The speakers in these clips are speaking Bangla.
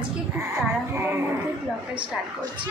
আজকে খুব তাড়াহুড়োর মধ্যে ব্লগটা স্টার্ট করছি।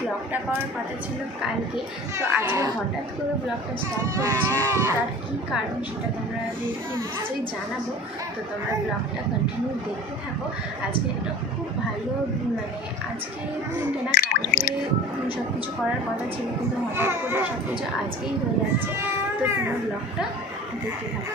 ব্লগটা করার কথা ছিল কালকে, তো আজকে হঠাৎ করে ব্লগটা স্টার্ট করছি। তার কী কারণ সেটা তোমাদেরকে নিশ্চয়ই জানাবো, তো তোমরা ব্লগটা কন্টিনিউ দেখতে থাকো। আজকে একটা খুব ভালো আজকে দিনটা না, কালকে সব কিছু করার কথা ছিল, কিন্তু হঠাৎ করে সব কিছু আজকেই হয়ে যাচ্ছে। তো তোমরা ব্লগটা দেখতে থাকো।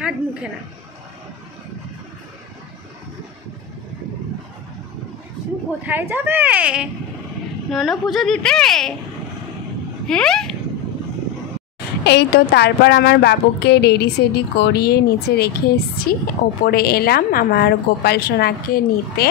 হাত মুখে না, তুমি কোথায় যাবে? নন পুজো দিতে? হ্যাঁ, এই তো তারপর আমার বাবুকে রেডি সেডি করিয়ে নিচে রেখে এসেছি, ওপরে এলাম আমার গোপাল সোনাকে নিতে।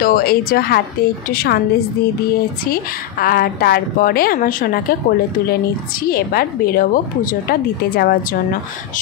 তো এই যে হাতে একটু সন্দেশ দিয়ে দিয়েছি, আর তারপরে আমার সোনাকে কোলে তুলে নিচ্ছি। এবার বেরোবো পুজোটা দিতে যাওয়ার জন্য।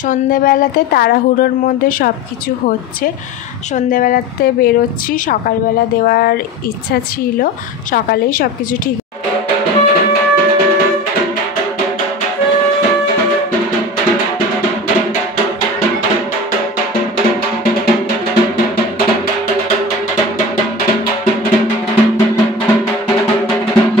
সন্ধেবেলাতে তাড়াহুড়োর মধ্যে সব কিছু হচ্ছে, সন্ধেবেলাতে বেরোচ্ছি। সকালবেলা দেওয়ার ইচ্ছা ছিল, সকালেই সব কিছু ঠিক।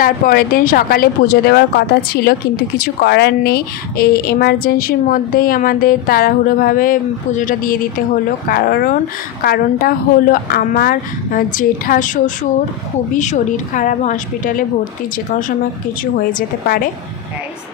তারপরের দিন সকালে পুজো দেওয়ার কথা ছিল, কিন্তু কিছু করার নেই। এই এমার্জেন্সির মধ্যেই আমাদের তাড়াহুড়োভাবে পুজোটা দিয়ে দিতে হলো। কারণটা হলো আমার জেঠা শ্বশুর খুবই শরীর খারাপ, হসপিটালে ভর্তি, যে কোনো সময় কিছু হয়ে যেতে পারে।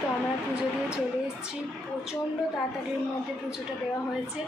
তো আমরা পুজো দিয়ে চলে এসেছি। প্রচণ্ড তাড়াতাড়ির মধ্যে পুজোটা দেওয়া হয়েছে,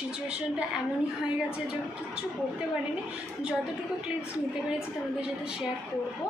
সিচুয়েশনটা এমনই হয়ে গেছে যে কিচ্ছু করতে পারিনি। যতটুকু ক্লিপস নিতে পেরেছি তোমাদের সাথে শেয়ার করবো,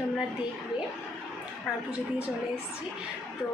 তোমরা দেখবে। আর পুজো দিয়ে চলে এসেছি, তো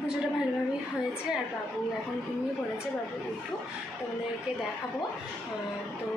পুজোটা ভালোভাবেই হয়েছে। আর বাবু এখন ঘুমিয়ে পড়েছে, বাবু উঠো, তোমাদেরকে দেখাবো তো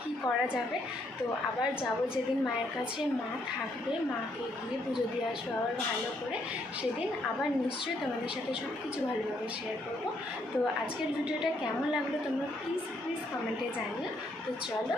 কি করা যাবে। তো আবার যাব যেদিন মায়ের কাছে মা থাকবে, মাকে গিয়ে পুজো দিয়ে আসবো আবার ভালো করে। সেদিন আবার নিশ্চয়ই তোমাদের সাথে সব কিছু ভালোভাবে শেয়ার করব। তো আজকের ভিডিওটা কেমন লাগলো তোমরা প্লিজ কমেন্টে জানিও। তো চলো,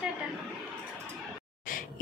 টাটা।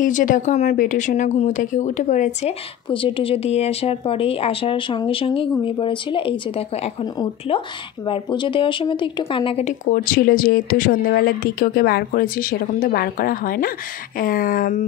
এই যে দেখো আমার বেটু সোনা ঘুমো থেকে উঠে পড়েছে। পুজো টুজো দিয়ে আসার পরেই আসার সঙ্গে সঙ্গে ঘুমিয়ে পড়েছিল। এই যে দেখো এখন উঠলো। এবার পুজো দেওয়ার সময় তো একটু কান্নাকাটি করছিল, যেহেতু সন্ধ্যেবেলার দিকে ওকে বার করেছি, সেরকম তো বার করা হয় না,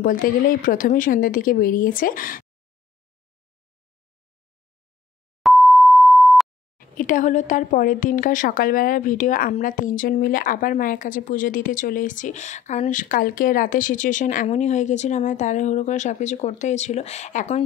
বলতে গেলে এই প্রথমেই সন্ধ্যার দিকে বেরিয়েছে। এটা হলো তার পরের দিনকার সকালবেলার ভিডিও। আমরা তিনজন মিলে আবার মায়ের কাছে পুজো দিতে চলে এসেছি, কারণ কালকে রাতে সিচুয়েশান এমনই হয়ে গেছিলো, আমাদের তাড়াহুড়ো করে সব কিছু করতে হয়েছিল। এখন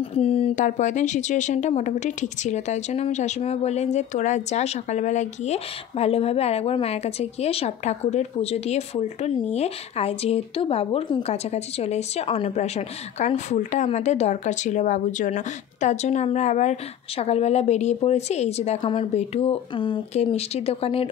তার পরের দিন সিচুয়েশানটা মোটামুটি ঠিক ছিল, তাই জন্য আমার শাশুড়িমা বললেন যে তোরা যা, সকালবেলা গিয়ে ভালোভাবে আরেকবার মায়ের কাছে গিয়ে সব ঠাকুরের পুজো দিয়ে ফুল টুল নিয়ে আয়, যেহেতু বাবুর কাছাকাছি চলে এসছে অন্নপ্রাশন, কারণ ফুলটা আমাদের দরকার ছিল বাবুর জন্য। তার জন্য আমরা আবার সকালবেলা বেরিয়ে পড়েছি। এই যে দেখো আমার বেটুকে মিষ্টির দোকানের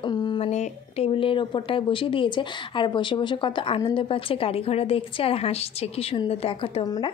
টেবিলের ওপরটায় বসিয়ে দিয়েছে, আর বসে বসে কত আনন্দ পাচ্ছে, গাড়ি ঘোড়া দেখছে আর হাসছে, কি সুন্দর দেখো তোমরা।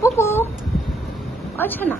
পুপু আচ্ছা না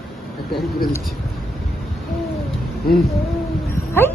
হাই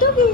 তুমি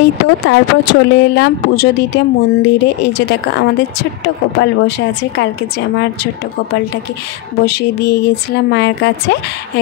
এই তো তারপর চলে এলাম পুজো দিতে মন্দিরে। এই যে দেখো আমাদের ছোট্ট গোপাল বসে আছে, কালকে যে আমার ছোট্ট গোপালটাকে বসিয়ে দিয়ে গেছিলাম মায়ের কাছে,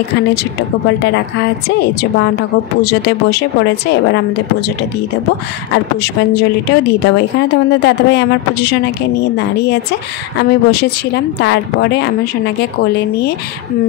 এখানে ছোট্ট গোপালটা রাখা আছে। এই যে বামন ঠাকুর পুজোতে বসে পড়েছে, এবার আমাদের পুজোটা দিয়ে দেবো আর পুষ্পাঞ্জলিটাও দিয়ে দেবো। এখানে তো আমাদের দাদাভাই আমার পুজো সোনাকে নিয়ে দাঁড়িয়ে আছে, আমি বসেছিলাম। তারপরে আমার সোনাকে কোলে নিয়ে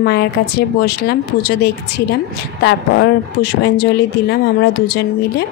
মায়ের কাছে বসলাম, পুজো দেখছিলাম, তারপর পুষ্পাঞ্জলি দিলাম আমরা দুজন মিলে।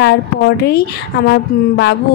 তারপরেই আমার বাবু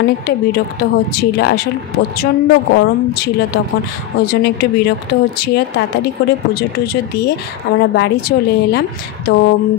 অনেকটা বিরক্ত হচ্ছিল, আসলে প্রচণ্ড গরম ছিল তখন, ওই জন্য একটু বিরক্ত হচ্ছিল। তাড়াতাড়ি করে পুজো টুজো দিয়ে আমরা বাড়ি চলে এলাম। তো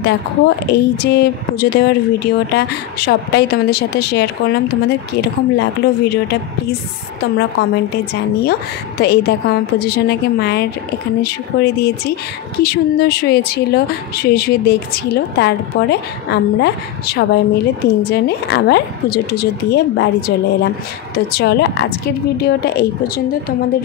দেখো এই যে পুজো দেওয়ার ভিডিওটা সবটাই তোমাদের সাথে শেয়ার করলাম। তোমাদের কীরকম লাগলো ভিডিওটা প্লিজ তোমরা কমেন্টে জানিও। তো এই দেখো আমার পুজো সোনাকে মায়ের এখানে শুয়ে করে দিয়েছি, কি সুন্দর শুয়েছিল, শুয়ে শুয়ে দেখছিল। তারপরে আমরা সব সবাই মিলে 3 জনে আবার পুজো টুজো দিয়ে বাড়ি চলে এলাম। তো চলো আজকের ভিডিওটা এই পর্যন্ত। তোমাদের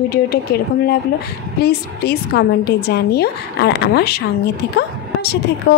ভিডিওটা কীরকম লাগলো প্লিজ কমেন্টে জানিও, আর আমার সঙ্গে থেকো, পাশে থেকো।